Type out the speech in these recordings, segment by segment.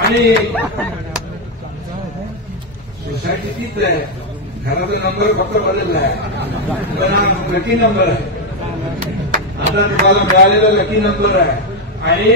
आणि सोसायटी तीच आहे, घराचा नंबर फक्त बदलला आहे, पण हा लकी नंबर आहे. आता तुम्हाला मिळालेला लकी नंबर आहे आणि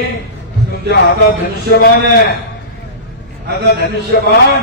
तुमच्या हातात धनुष्यबाण आहे. आता धनुष्यबाण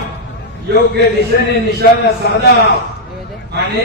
योग्य दिशेने निशाणा साधा आणि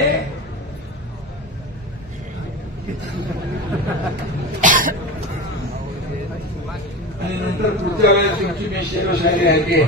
नंतर पुढच्या वेळेस तुमची मी शिवशाही आहे.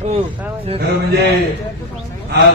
खरं म्हणजे आज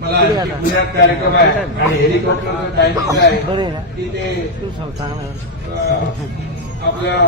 मला पुण्यात कार्यक्रम आहे आणि हेलिकॉप्टरचं टायमिंग आहे की ते आपल्या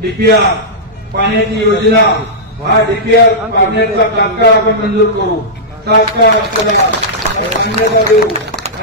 डीपीआर पाण्याची योजना, हा डीपीआर पाण्याचा तात्काळ आपण मंजूर करू, तात्काळ मान्यता देऊ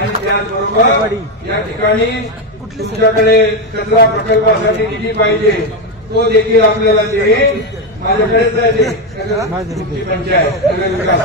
आणि त्याचबरोबर या ठिकाणी तुमच्याकडे कचरा प्रकल्पासाठी निधी पाहिजे तो देखील आपल्याला देईल. माझ्याकडेच आहे ते पंचायत नगर विकास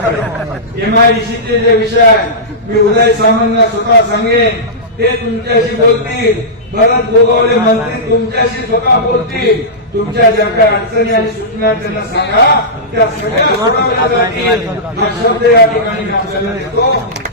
एमआयडीसीचे जे विषय आहे मी उदय सामंतला स्वतः सांगेन, ते तुमच्याशी बोलतील. भरत गोगावले मंत्री तुमच्याशी स्वतः बोलतील. तुमच्या ज्या काही अडचणी आणि सूचना त्यांना सांगा, त्या सगळ्या सोडवल्या जातील. हा शब्द या ठिकाणी मी आपल्याला देतो.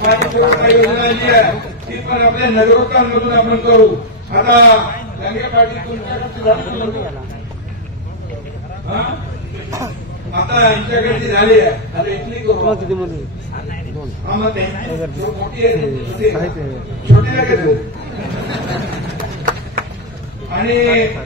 माझी पूर्ण योजना जी आहे ती पण आपल्या नगरोत्थानमधून आपण करू. आता लंगे पाटील तुमच्याकडे आता यांच्याकडची झाली आहे, आता इथली करू. मोठी आहे छोटी लागेल. आणि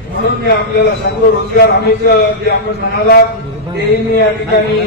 म्हणून मी आपल्याला सर्व रोजगार हमीचं जे आपण म्हणालात तेही मी या ठिकाणी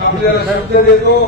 आपल्याला शब्द देतो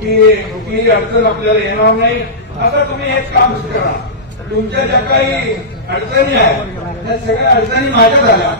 की कुठलीही अडचण आपल्याला येणार नाही. आता तुम्ही एक काम करा, तुमच्या ज्या काही अडचणी आहेत त्या सगळ्या अडचणी माझ्या झाल्या.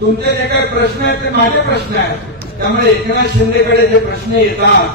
तुमचे जे काही प्रश्न आहेत ते माझे प्रश्न आहेत. त्यामुळे एकनाथ शिंदेकडे जे प्रश्न येतात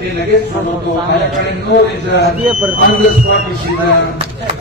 ते लगेच सोडवतो. माझ्याकडे no reason on the spot decision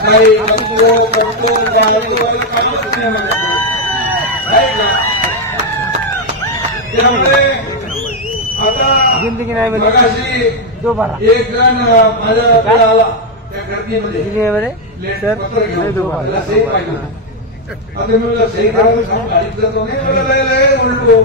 काही करतो त्यामुळे आता मगाशी एक जण माझ्याकडे आला त्या गर्दीमध्ये पत्र घेऊन त्याला सही पाहिजे. आता मी मला सही करायला सांगितलं तो नाही उलटो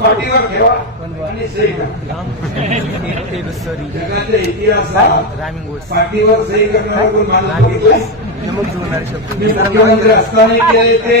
पाठीवर ठेवा आणि सही करा. जगाच्या इतिहासात पाठीवर सही करणारा कोण माणूस बघितला? मुख्यमंत्री असताना केले ते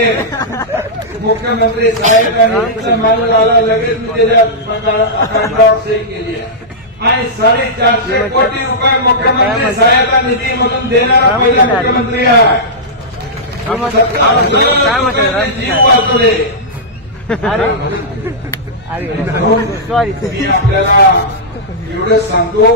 मुख्यमंत्री साहेबांनी माणूस आला लगेच मी त्याच्या अकाउंटावर सही केली आहे. आणि 450 कोटी रुपये मुख्यमंत्री सहायता निधीमधून देणारा पहिला मुख्यमंत्री आहे. जीव वाचवले. मी आपल्याला एवढंच सांगतो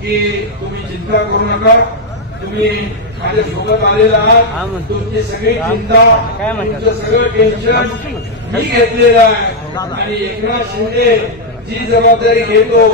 की तुम्ही चिंता करू नका. तुम्ही माझ्या सोबत आलेला आहात. तुमची सगळी चिंता तुमचं सगळं टेन्शन मी घेतलेलं आहे. आणि एकनाथ शिंदे जी जबाबदारी घेतो,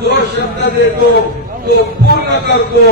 जो शब्द देतो तो पूर्ण करतो,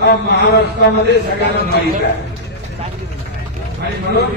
हा महाराष्ट्रामध्ये सगळ्यांना माहीत आहे. आणि म्हणून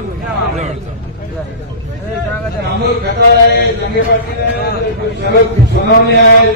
अमोल खताळ आहे, जंगे पाटील आहे, शरद सोनवणे आहेत,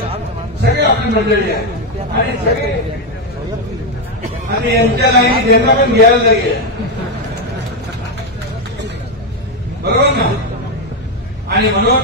सगळे आपली मंडळी आहेत. आणि सगळे आणि यांच्या लाईनी घेता पण घ्यायला लागेल, बरोबर ना. आणि म्हणून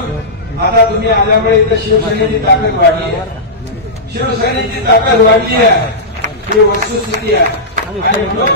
आता तुम्ही आल्यामुळे इथं शिवसेनेची ताकद वाढली आहे. शिवसेनेची ताकद वाढली आहे ही वस्तुस्थिती आहे. आणि म्हणून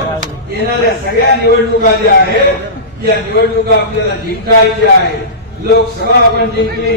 येणाऱ्या सगळ्या निवडणुका ज्या आहेत या निवडणुका आपल्याला जिंकायच्या आहेत. लोकसभा आपण जिंकली,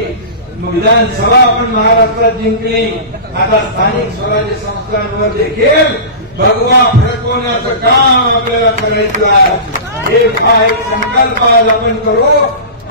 विधानसभा आपण महाराष्ट्रात जिंकली. आता स्थानिक स्वराज्य संस्थांवर देखील भगवा फडकवण्याचं काम आपल्याला करायचं आहे. हा एक संकल्प आज आपण करू.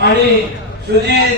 आणि सुजित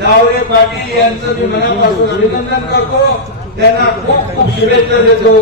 जावरे पाटील यांचं मी मनापासून अभिनंदन करतो. त्यांना खूप खूप शुभेच्छा देतो.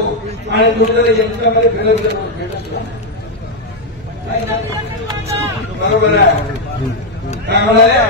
आणि तुमच्या यंत्रामध्ये फिरत बरोबर आहे काय म्हणाले.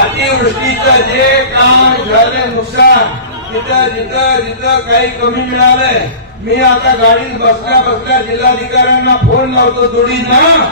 अतिवृष्टीचं जे काम झालं नुकसान, जिथं जिथं जिथं काही कमी मिळालंय, मी आता गाडीत बसल्या बसल्या जिल्हाधिकाऱ्यांना फोन लावतो जोडीनं.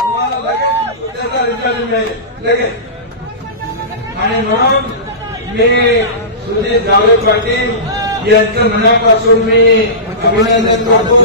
तुम्हाला लगेच त्याचा रिझल्ट मिळेल लगेच. आणि म्हणून मी सुजित जावळे पाटील यांचं मनापासून मी अभिनंदन करतो.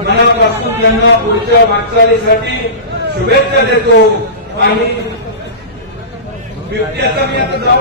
मनापासून त्यांना पुढच्या वाटचालीसाठी शुभेच्छा देतो. आणि बिबट्याचा मी आता जाऊ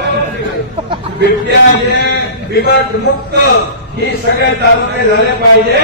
बिबट्या जे बिबट मुक्त ही सगळे तालुके झाले पाहिजे.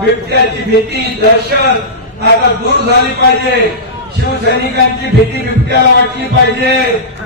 बिबट्याची भीती दहशत आता दूर झाली पाहिजे. शिवसैनिकांची भीती बिबट्याला वाटली पाहिजे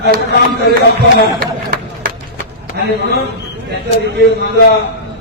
असं काम करेल आपण. आणि म्हणून त्याच्या देखील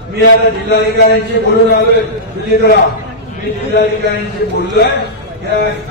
मी आता जिल्हाधिकाऱ्यांशी बोलून आलोय. सुजितराव, मी जिल्हाधिकाऱ्यांशी बोललोय.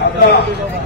आता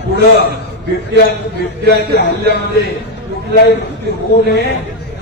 पुढं बिबट्याच्या हल्ल्यामध्ये कुठलाही मृत्यू होऊ नये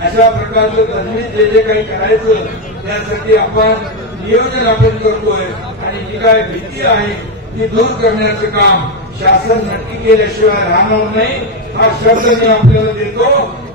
अशा प्रकारचं तजवीज जे काही करायचं त्यासाठी आपण नियोजन आपण करतोय. आणि जी काय भीती आहे ती दूर करण्याचं काम शासन नक्की केल्याशिवाय राहणार नाही हा शब्द मी आपल्याला देतो.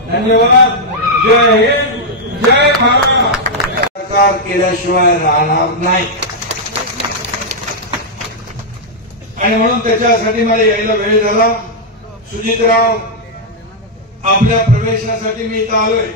धन्यवाद. जय हिंद, जय महाराष्ट्र. सरकार केल्याशिवाय राहणार नाही. आणि म्हणून त्याच्यासाठी मला यायला वेळ झाला. सुजितराव, आपल्या प्रवेशासाठी मी इथं आलोय.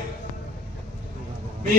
मी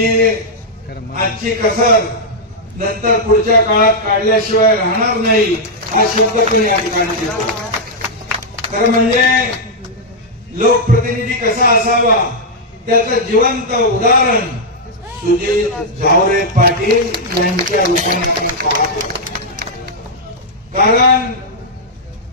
आजची कसर नंतर पुढच्या काळात काढल्याशिवाय राहणार नाही हा शब्द तुम्ही या ठिकाणी देतो. खरं म्हणजे लोकप्रतिनिधी कसा असावा त्याचं जिवंत उदाहरण सुजित जावळे पाटील यांच्या रूपाने आपण पाहतो. कारण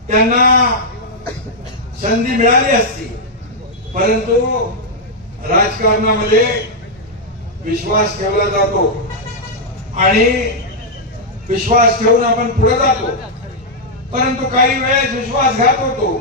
त्यांना संधी मिळाली असती, परंतु राजकारणामध्ये विश्वास ठेवला जातो आणि विश्वास ठेवून आपण पुढे जातो. परंतु काही वेळेस विश्वासघात होतो.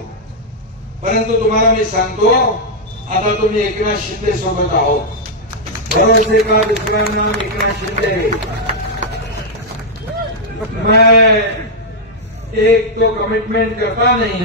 परंतु तुम्हाला मी सांगतो, आता तुम्ही एकनाथ शिंदे सोबत आहोत. भरोसे का दूसरा नाम एकनाथ शिंदे है. मैं एक तो कमिटमेंट करता नहीं,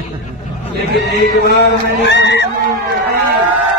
लेकिन एक बार मैंने कमिटमेंट कर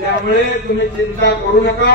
त्यामुळे तुम्ही चिंता करू नका.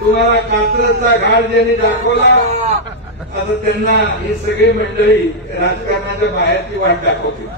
तुम्हाला कात्रजचा घाट ज्यांनी दाखवला आता त्यांना ही सगळी मंडळी राजकारणाच्या बाहेर ती वाट दाखवतील.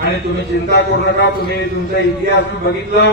आणि तुम्ही चिंता करू नका. तुम्ही तुमचा इतिहास बघितला,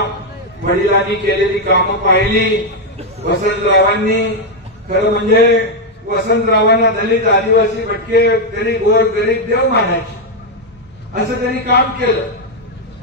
वडिलांनी केलेली कामं पाहिली. वसंतरावांनी, खरं म्हणजे वसंतरावांना दलित आदिवासी भटके गरीब गोर गरीब देव मानायचे असं त्यांनी काम केलं.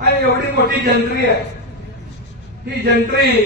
आणि एवढी मोठी जंत्री आहे. ही जंत्री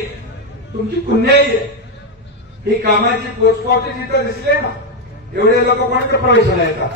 तुमची पुण्याई आहे. ही कामाची पोचपावती तिथं दिसले ना, एवढे लोक कोणाकडे प्रवेशाला येतात.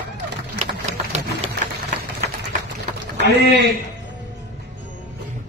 आणि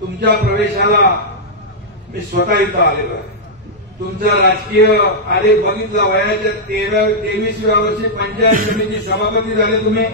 तुमच्या प्रवेशाला मी स्वतः इथं आलेलो आहे. तुमचा राजकीय आलेख बघितला. वयाच्या 23व्या वर्षी पंचायत समिती सभापती झाले तुम्ही.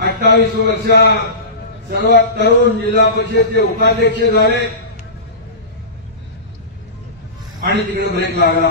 28 वर्षात सर्वात तरुण जिल्हा परिषदचे उपाध्यक्ष झाले. आणि तिकडे ब्रेक लागला.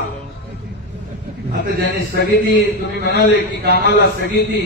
आता ज्यांनी स्थगिती, तुम्ही म्हणाले की कामाला स्थगिती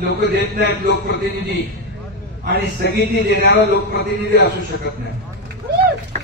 लोक देत नाहीत लोकप्रतिनिधी, आणि स्थगिती देणारा लोकप्रतिनिधी असू शकत नाही.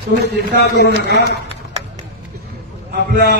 तुम्ही चिंता करू नका. आपला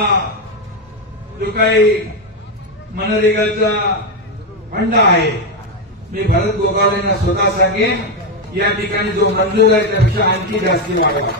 जो काही मनरेगाचा फंड आहे, मी भरत गोगावलेंना स्वतः सांगेन या ठिकाणी जो मंजूर आहे त्यापेक्षा आणखी जास्ती वाढवा.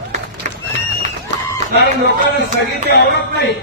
कारण लोकांना स्थगिती आवडत नाही.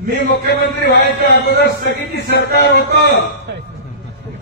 मी मुख्यमंत्री व्हायच्या अगोदर स्थगिती सरकार होतं.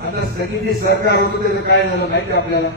आता स्थगिती सरकार होतं त्याचं काय झालं माहिती आपल्याला.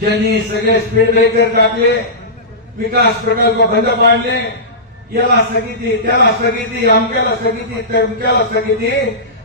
ज्यांनी सगळे स्पीड ब्रेकर टाकले, विकास प्रकल्प बंद पाडले, याला स्थगिती, त्याला स्थगिती, अमक्याला स्थगिती, तमक्याला स्थगिती,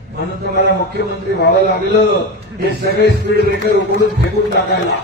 म्हणून तर मला मुख्यमंत्री व्हावं लागलं हे सगळे स्पीड ब्रेकर उघडून फेकून टाकायला.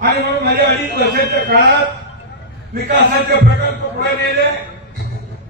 आणि म्हणून माझ्या 2.5 वर्षाच्या काळात विकासाचे प्रकल्प पुढे नेले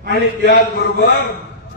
आणि त्याचबरोबर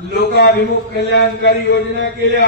लोकाभिमुख कल्याणकारी योजना केल्या.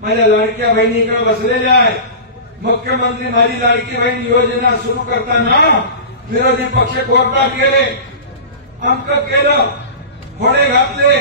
माझ्या लाडक्या बहिणी इकडे बसलेल्या आहेत. मुख्यमंत्री माझी लाडकी बहीण योजना सुरू करताना विरोधी पक्ष कोर्टात गेले, अंक केलं, खोडे घातले,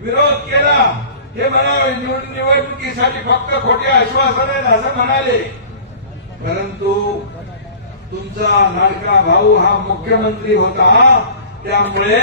विरोध केला. हे म्हणाले निवडणुकीसाठी फक्त खोटे आश्वासन आहेत असं म्हणाले. परंतु तुमचा लाडका भाऊ हा मुख्यमंत्री होता, त्यामुळे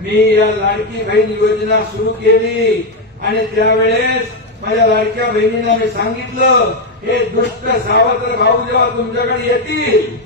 मी या लाडकी बहीण योजना सुरू केली. आणि त्यावेळेस माझ्या लाडक्या बहिणींना मी सांगितलं, हे दुष्ट सावत्र भाऊ जेव्हा तुमच्याकडे येतील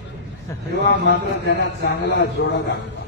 तेव्हा मात्र त्यांना चांगला जोडा दाखवा.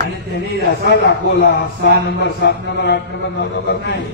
आणि त्यांनी असा दाखवला 6 नंबर 7 नंबर 8 नंबर 9 नंबर नाही,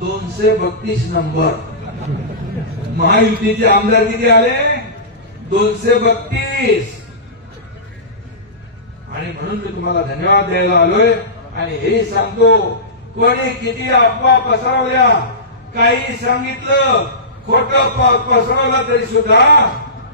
232 नंबर. महायुतीचे आमदार किती आले? 232. आणि म्हणून मी तुम्हाला धन्यवाद द्यायला आलोय. आणि हेही सांगतो, कोणी किती अफवा पसरवल्या, काही सांगितलं, खोटं पसरवलं तरी सुद्धा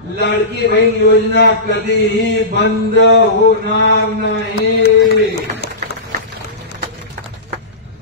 लाडकी बहीण योजना कधीही बंद होणार नाही.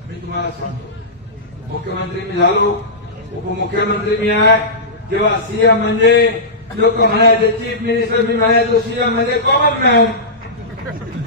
मी तुम्हाला सांगतो, मुख्यमंत्री मी झालो, उपमुख्यमंत्री मी आहे. जेव्हा सीएम म्हणजे लोक म्हणायचे चीफ मिनिस्टर, मी म्हणायचो सीएम म्हणजे कॉमन मॅन.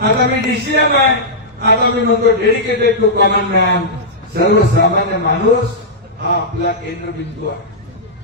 आता मी डीसीएम आहे, आता मी म्हणतो डेडिकेटेड टू कॉमन मॅन. सर्वसामान्य माणूस हा आपला केंद्रबिंदू आहे,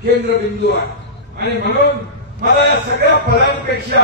केंद्रबिंदू आहे. आणि म्हणून मला या सगळ्या पदांपेक्षा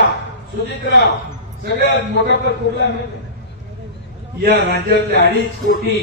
सुजितराव सगळ्यात मोठा पद कुठला माहिती? या राज्यातले 2.5 कोटी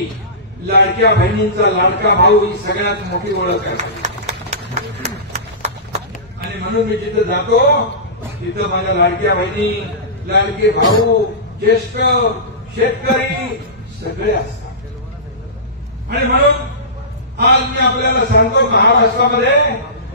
लाडक्या बहिणींचा लाडका भाऊ ही सगळ्यात मोठी ओळख आहे. आणि म्हणून मी जिथं जातो तिथं माझ्या लाडक्या बहिणी, लाडके भाऊ, ज्येष्ठ शेतकरी सगळे असतात. आणि म्हणून आज मी आपल्याला सांगतो, महाराष्ट्रामध्ये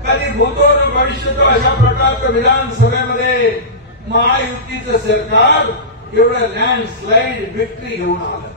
कधी भूतो न भविष्यतो अशा प्रकारचं विधानसभेमध्ये महायुतीचं सरकार एवढं लँडस्लाइड विक्ट्री घेऊन आलं.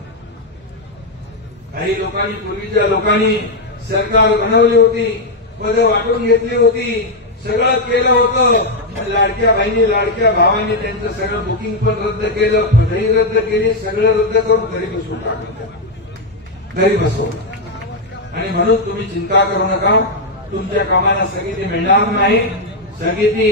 काही लोकांनी, पूर्वीच्या लोकांनी सरकार बनवली होती, पदं वाटून घेतली होती, सगळं केलं होतं. लाडक्या बहिणी, लाडक्या भावांनी त्यांचं सगळं बुकिंग पण रद्द केलं, पदही रद्द केली, सगळं रद्द करून घरी बसवून टाकलं, घरी बसवलं. आणि म्हणून तुम्ही चिंता करू नका, तुमच्या कामाला स्थगिती मिळणार नाही. स्थगिती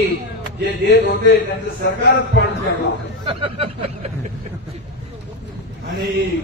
जे देत होते त्यांचं सरकारच पाडून टाकलं. आणि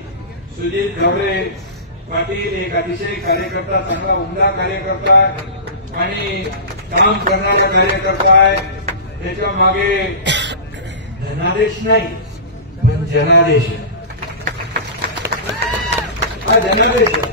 सुजित ढवळे पाटील एक अतिशय कार्यकर्ता, चांगला उमदा कार्यकर्ता आणि काम करणारा कार्यकर्ता आहे. त्याच्या मागे धनादेश नाही पण जनादेश आहे. हा जनादेश आहे.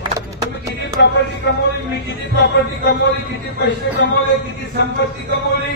किती प्रॉपर्टी कमवली, मी किती प्रॉपर्टी कमवली, किती पैसे कमवले, किती संपत्ती कमवली,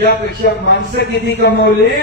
यापेक्षा माणसं किती कमवली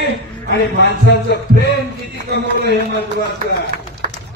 आणि माणसांचं प्रेम किती कमवलं हे महत्वाचं आहे.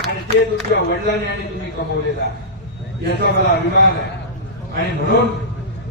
आणि ते तुमच्या वडिलांनी आणि तुम्ही कमवलेलं आहे, याचा मला अभिमान आहे. आणि म्हणून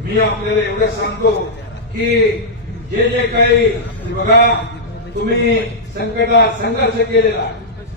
मी आपल्याला एवढं सांगतो की जे जे काही बघा, तुम्ही संकटात संघर्ष केलेला,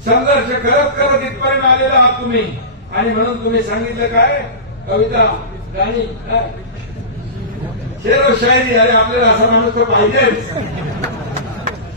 संघर्ष करत करत इथपर्यंत आलेला आहात तुम्ही. आणि म्हणून तुम्ही सांगितलं काय, कविता, गाणी, शेरो शायरी, अरे आपल्याला असा माणूस तर पाहिजेच.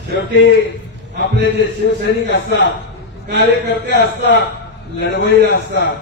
शेवटी आपले जे शिवसैनिक असतात, कार्यकर्ते असतात, लढवैये असतात,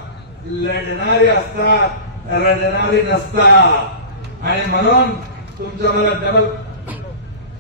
लढणारे असतात, रडणारे नसतात. आणि म्हणून तुमचा मला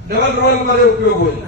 डबल रोल मध्ये उपयोग होईल,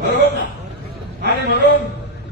बरोबर ना? आणि म्हणून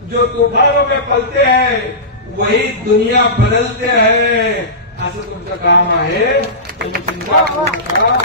जो तूफानों में पलते हैं वही दुनिया बदलते हैं, असं तुमचं काम आहे. तुम्ही चिंता करू नका,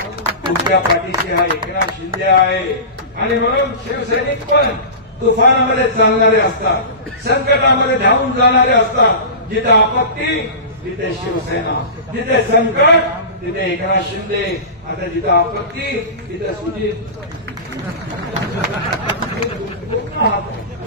तुमच्या पाठीशी हा एकनाथ शिंदे आहे. आणि म्हणून शिवसैनिक पण तुफानामध्ये चालणारे असतात, संकटामध्ये धावून जाणारे असतात. जिथे आपत्ती तिथे शिवसेना, जिथे संकट तिथे एकनाथ शिंदे. आता जिथे आपत्ती तिथे सुजित.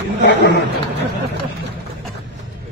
चिंता करू,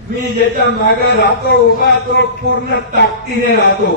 मी ज्याच्या मागे राहतो उभा तो पूर्ण ताकदीने राहतो.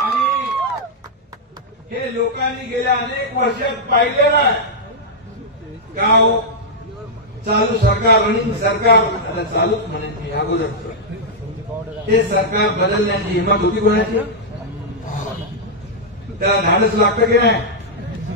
आणि हे लोकांनी गेल्या अनेक वर्षात पाहिलेलं आहे. गाव चालू सरकार, रनिंग सरकार, आता चालूच म्हणायची अगोदर, हे सरकार बदलण्याची हिंमत होती कोणाची? त्याला धाडस लागतं की नाही?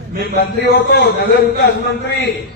मी मंत्री होतो, नगर विकास मंत्री.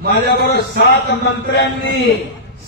माझ्याबरोबर 7 मंत्र्यांनी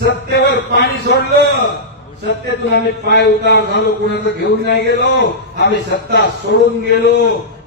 सत्तेवर पाणी सोडलं. सत्तेतून आम्ही पाय उतार झालो, कुणाचं घेऊन नाही गेलो, आम्ही सत्ता सोडून गेलो.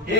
हे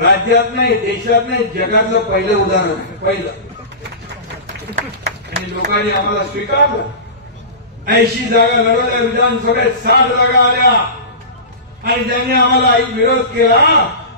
राज्यात नाही, देशात नाही, जगातलं पहिलं उदाहरण आहे, पहिलं. आणि लोकांनी आम्हाला स्वीकारलं. 80 जागा लढवल्या, विधानसभेत 60 जागा आल्या. आणि ज्यांनी आम्हाला विरोध केला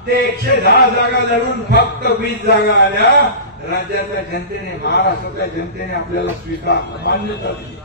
ते 110 जागा लढून फक्त 20 जागा आल्या. राज्याच्या जनतेने, महाराष्ट्राच्या जनतेने आपल्याला मान्यता दिली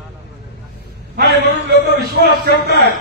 आणि म्हणून लोक विश्वास ठेवतात।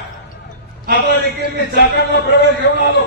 आता देखील मी चाकणला प्रवेश घेऊन आलो।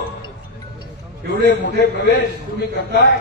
एवढे मोठे प्रवेश तुम्ही करताय,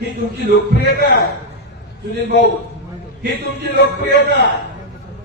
ही तुमची लोकप्रियता आहे सुनील भाऊ, ही तुमची लोकप्रियता,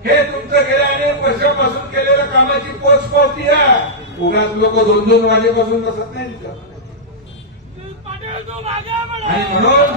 हे तुमचं गेल्या अनेक वर्षापासून केलेल्या कामाची पोचपावती आहे। उगाच लोक 2-2 वाजेपासून बसत नाही तिथं। आणि म्हणून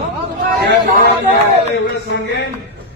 या ठिकाणी एवढं सांगेन,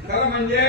खरं म्हणजे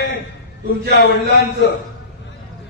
तुमच्या वडिलांचं,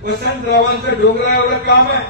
वसंतरावांचं डोंगरा एवढं काम आहे,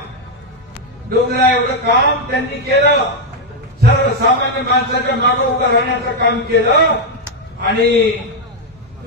डोंगरा एवढं काम त्यांनी केलं, सर्वसामान्य माणसाच्या मागे उभं राहण्याचं काम केलं। आणि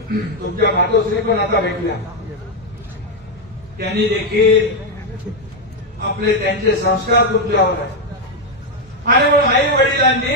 तुमच्या मातोश्री पण आता भेटल्या, त्यांनी देखील आपले त्यांचे संस्कार तुमच्यावर आहे। आणि म्हणून आई वडिलांनी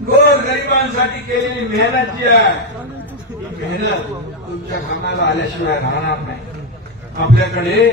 गोरगरिबांसाठी केलेली मेहनत जी आहे, ही मेहनत तुमच्या कामाला आल्याशिवाय राहणार नाही। आपल्याकडे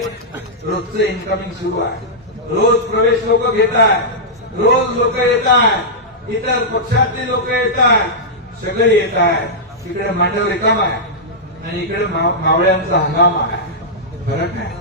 रोजचं इन्कमिंग सुरू आहे, रोज प्रवेश लोक घेत आहेत, रोज लोक येत आहेत, इतर पक्षातली लोक येत आहेत, सगळे येत आहेत। तिकडे मांडव रिकाम आहे आणि इकडे मावळ्यांचा हंगाम आहे। फरक आहे,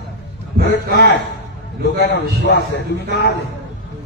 फरक काय? लोकांना विश्वास आहे। तुम्ही का आले?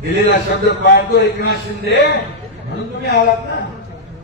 दिलेला शब्द पाळतो एकनाथ शिंदे, म्हणून तुम्ही आलात ना।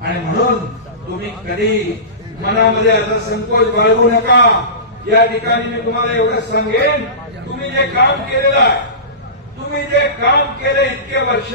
आणि म्हणून तुम्ही कधी मनामध्ये असा संकोच बाळगू नका। या ठिकाणी मी तुम्हाला एवढं सांगेन, तुम्ही जे काम केलेलं आहे, तुम्ही जे काम केले इतके वर्ष,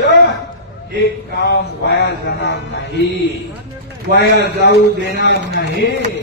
हे काम वाया जाणार नाही, वाया जाऊ देणार नाही।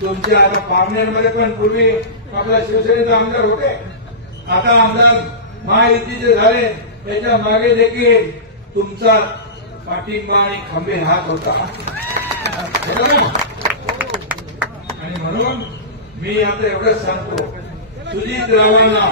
तुमच्या आता पारनेरमध्ये पण पूर्वी आपल्या शिवसेनेचे आमदार होते, आता आमदार महायुतीचे झाले, त्याच्या मागे देखील तुमचा पाठिंबा आणि खंबीर हात होता। आणि म्हणून मी आता एवढंच सांगतो, सुजित रावांना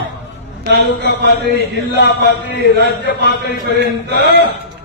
तालुका पातळी, जिल्हा पातळी, राज्य पातळीपर्यंत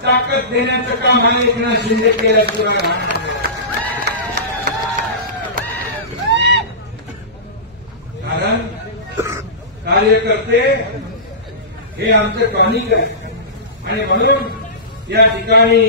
ताकद देण्याचं काम हा एकनाथ शिंदे केल्याशिवाय राहणार नाही। कारण कार्यकर्ते हे आमचे टॉनिक आहे आणि म्हणून या ठिकाणी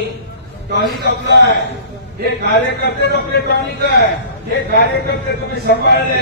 टॉनिक आपला आहे, हे कार्यकर्तेच आपले टॉनिक आहे। हे कार्यकर्ते तुम्ही सांभाळले,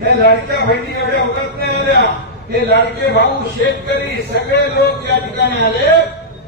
हे लाडक्या बहिणी एवढ्या उगत नाही आल्या, हे लाडके भाऊ, शेतकरी, सगळे लोक या ठिकाणी आले,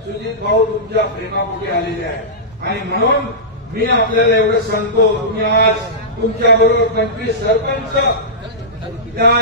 सुजित भाऊ तुमच्या प्रेमापोटी आलेले आहेत। आणि म्हणून मी आपल्याला एवढं सांगतो, तुम्ही आज तुमच्या बरोबर 25 सरपंच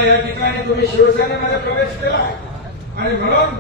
या ठिकाणी तुम्ही शिवसेनेमध्ये प्रवेश केला आहे। आणि म्हणून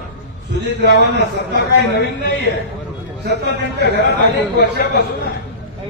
सुजित रावांना सत्ता काही नवीन नाहीये, सत्ता त्यांच्या घरात अनेक वर्षापासून आहे,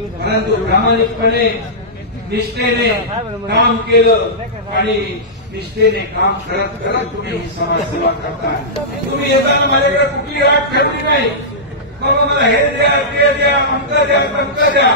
परंतु प्रामाणिकपणे निष्ठेने काम केलं आणि निष्ठेने काम करत करत तुम्ही ही समाजसेवा करताय। तुम्ही येताना माझ्याकडे कुठली आठ ठेवली नाही, बाबा मला हे द्या, ते द्या, अमक द्या, तमक द्या।